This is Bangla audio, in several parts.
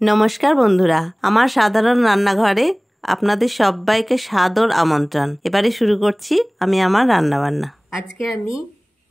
নমস্কার বন্ধুরা, আমার সাধারণ রান্নাঘরে আপনাদের সবাইকে সাদর আমন্ত্রণ। এবারে শুরু করছি আমি আমার রান্নাবান্না। আজকে আমি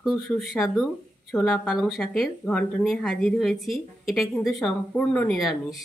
খুব সুস্বাদু ছোলা পালং শাকের ঘন্ট নিয়ে হাজির হয়েছি। এটা কিন্তু সম্পূর্ণ নিরামিষ।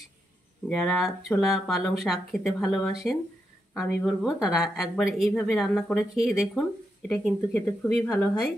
যারা ছোলা পালং শাক খেতে ভালোবাসেন আমি বলবো তারা একবার এইভাবে রান্না করে খেয়ে দেখুন। এটা কিন্তু খেতে খুবই ভালো হয়।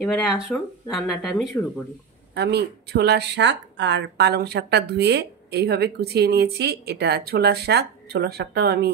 এবারে আসুন রান্নাটা আমি শুরু করি। আমি ছোলার শাক আর পালং শাকটা ধুয়ে এইভাবে কুচিয়ে নিয়েছি। এটা ছোলার শাক। ছোলার শাকটাও আমি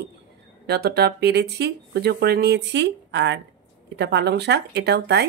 যতটা পেরেছি কুচো করে নিয়েছি, আর এটা পালং শাক, এটাও তাই।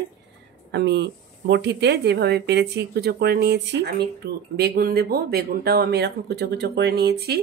আমি বটিতে যেভাবে পেরেছি কুচো করে নিয়েছি। আমি একটু বেগুন দেব, বেগুনটাও আমি এরকম কুচো কুচো করে নিয়েছি,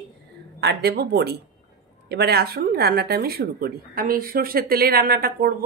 আর দেব বড়ি। এবারে আসুন রান্নাটা আমি শুরু করি। আমি সর্ষের তেলে রান্নাটা করব।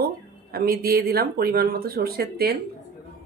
আমি দিয়ে দিলাম পরিমাণ মতো সর্ষের তেল।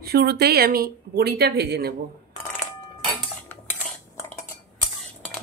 শুরুতেই আমি বড়িটা ভেজে নেব।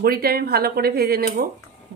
বড়িটা আমি ভালো করে ভেজে নেব।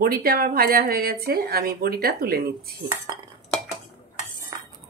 বড়িটা আমার ভাজা হয়ে গেছে, আমি বড়িটা তুলে নিচ্ছি।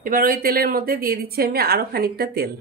এবার ওই তেলের মধ্যে দিয়ে দিচ্ছি আমি আরও খানিকটা তেল।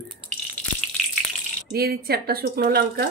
দিয়ে দিচ্ছি একটা শুকনো লঙ্কা,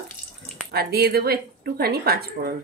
আর দিয়ে দেবো একটুখানি পাঁচফোড়ন।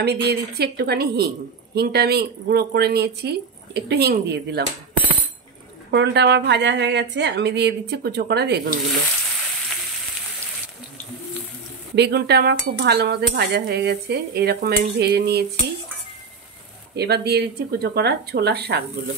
আমি দিয়ে দিচ্ছি একটুখানি হিং। হিংটা আমি গুঁড়ো করে নিয়েছি, একটু হিং দিয়ে দিলাম। ফোড়নটা আমার ভাজা হয়ে গেছে, আমি দিয়ে দিচ্ছি কুচো করা বেগুনগুলো। বেগুনটা আমার খুব ভালো মতো ভাজা হয়ে গেছে, এইরকম আমি ভেজে নিয়েছি। এবার দিয়ে দিচ্ছি কুচো করা ছোলার শাকগুলো,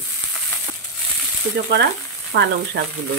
কুচো করা পালং শাকগুলো।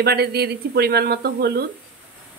এবারে দিয়ে দিচ্ছি পরিমাণ মতো হলুদ,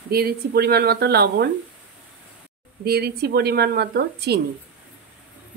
দিয়ে দিচ্ছি পরিমাণ মতো লবণ, দিয়ে দিচ্ছি পরিমাণ মতো চিনি।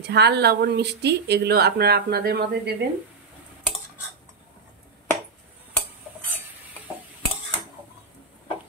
ঝাল লবণ মিষ্টি এগুলো আপনারা আপনাদের মতে দেবেন।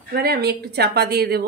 এবারে আমি একটু চাপা দিয়ে দেব।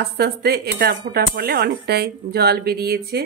আস্তে আস্তে এটা ফোটার ফলে অনেকটাই জল বেরিয়েছে।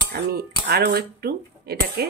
আমি আরও একটু এটাকে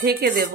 ঢেকে দেব।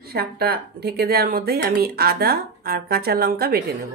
শাকটা ঢেকে দেওয়ার মধ্যেই আমি আদা আর কাঁচা লঙ্কা বেটে নেব।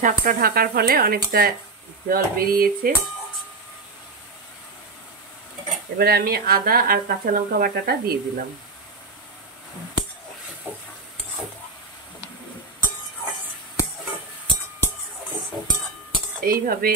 শাকটা ঢাকার ফলে অনেকটা জল বেরিয়েছে। এবারে আমি আদা আর কাঁচা লঙ্কা বাটাটা দিয়ে দিলাম। এইভাবে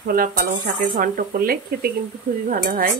ছোলা পালং শাকের ঘন্ট করলে খেতে কিন্তু খুবই ভালো হয়।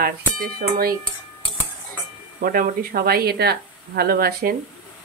আর শীতের সময় মোটামুটি সবাই এটা ভালোবাসেন।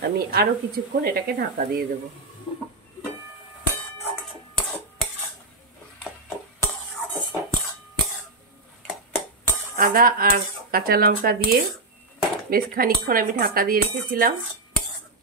আমি আরও কিছুক্ষণ এটাকে ঢাকা দিয়ে দেব। আদা আর কাঁচা লঙ্কা দিয়ে বেশ খানিকক্ষণ আমি ঢাকা দিয়ে রেখেছিলাম।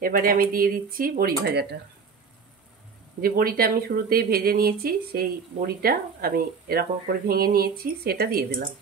এবারে আমি দিয়ে দিচ্ছি বড়ি ভাজাটা। যে বড়িটা আমি শুরুতেই ভেজে নিয়েছি, সেই বড়িটা আমি এরকম করে ভেঙে নিয়েছি, সেটা দিয়ে দিলাম।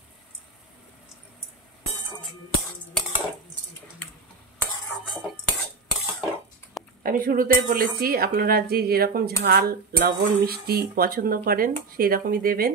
আমি শুরুতেই বলেছি আপনারা যেরকম ঝাল লবণ মিষ্টি পছন্দ করেন সেই রকমই দেবেন।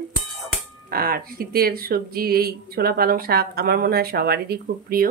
আর শীতের সবজি এই ছোলা পালং শাক আমার মনে হয় সবারই খুব প্রিয়।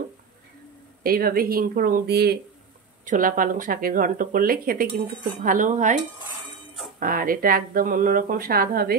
এইভাবে হিং ফোড়ন দিয়ে ছোলা পালং শাকের ঘন্ট করলে খেতে কিন্তু খুব ভালো হয়, আর এটা একদম অন্যরকম স্বাদ হবে।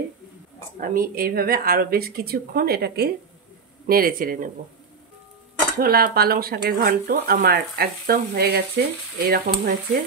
আমি এইভাবে আরও বেশ কিছুক্ষণ এটাকে নেড়ে চেড়ে নেব। ছোলা পালং শাকের ঘন্ট আমার একদম হয়ে গেছে, এইরকম হয়েছে।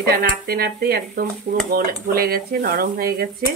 এটা নাড়তে নাড়তেই একদম পুরো গলে গেছে, নরম হয়ে গেছে।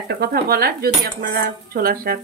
একটা কথা বলার, যদি আপনারা ছোলার শাক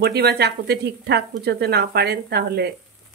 বটি বা চাকুতে ঠিকঠাক কুচোতে না পারেন তাহলে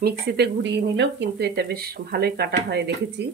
মিক্সিতে ঘুরিয়ে নিলেও কিন্তু এটা বেশ ভালোই কাটা হয় দেখেছি।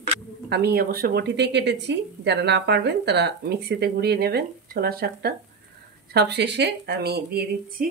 আমি অবশ্য বটিতেই কেটেছি, যারা না পারবেন তারা মিক্সিতে ঘুরিয়ে নেবেন ছোলার শাকটা। সব শেষে আমি দিয়ে দিচ্ছি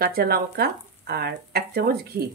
কাঁচা লঙ্কা আর 1 চামচ ঘি।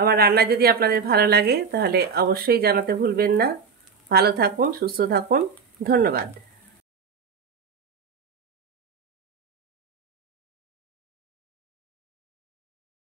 আমার রান্না যদি আপনাদের ভালো লাগে তাহলে অবশ্যই জানাতে ভুলবেন না। ভালো থাকুন, সুস্থ থাকুন, ধন্যবাদ।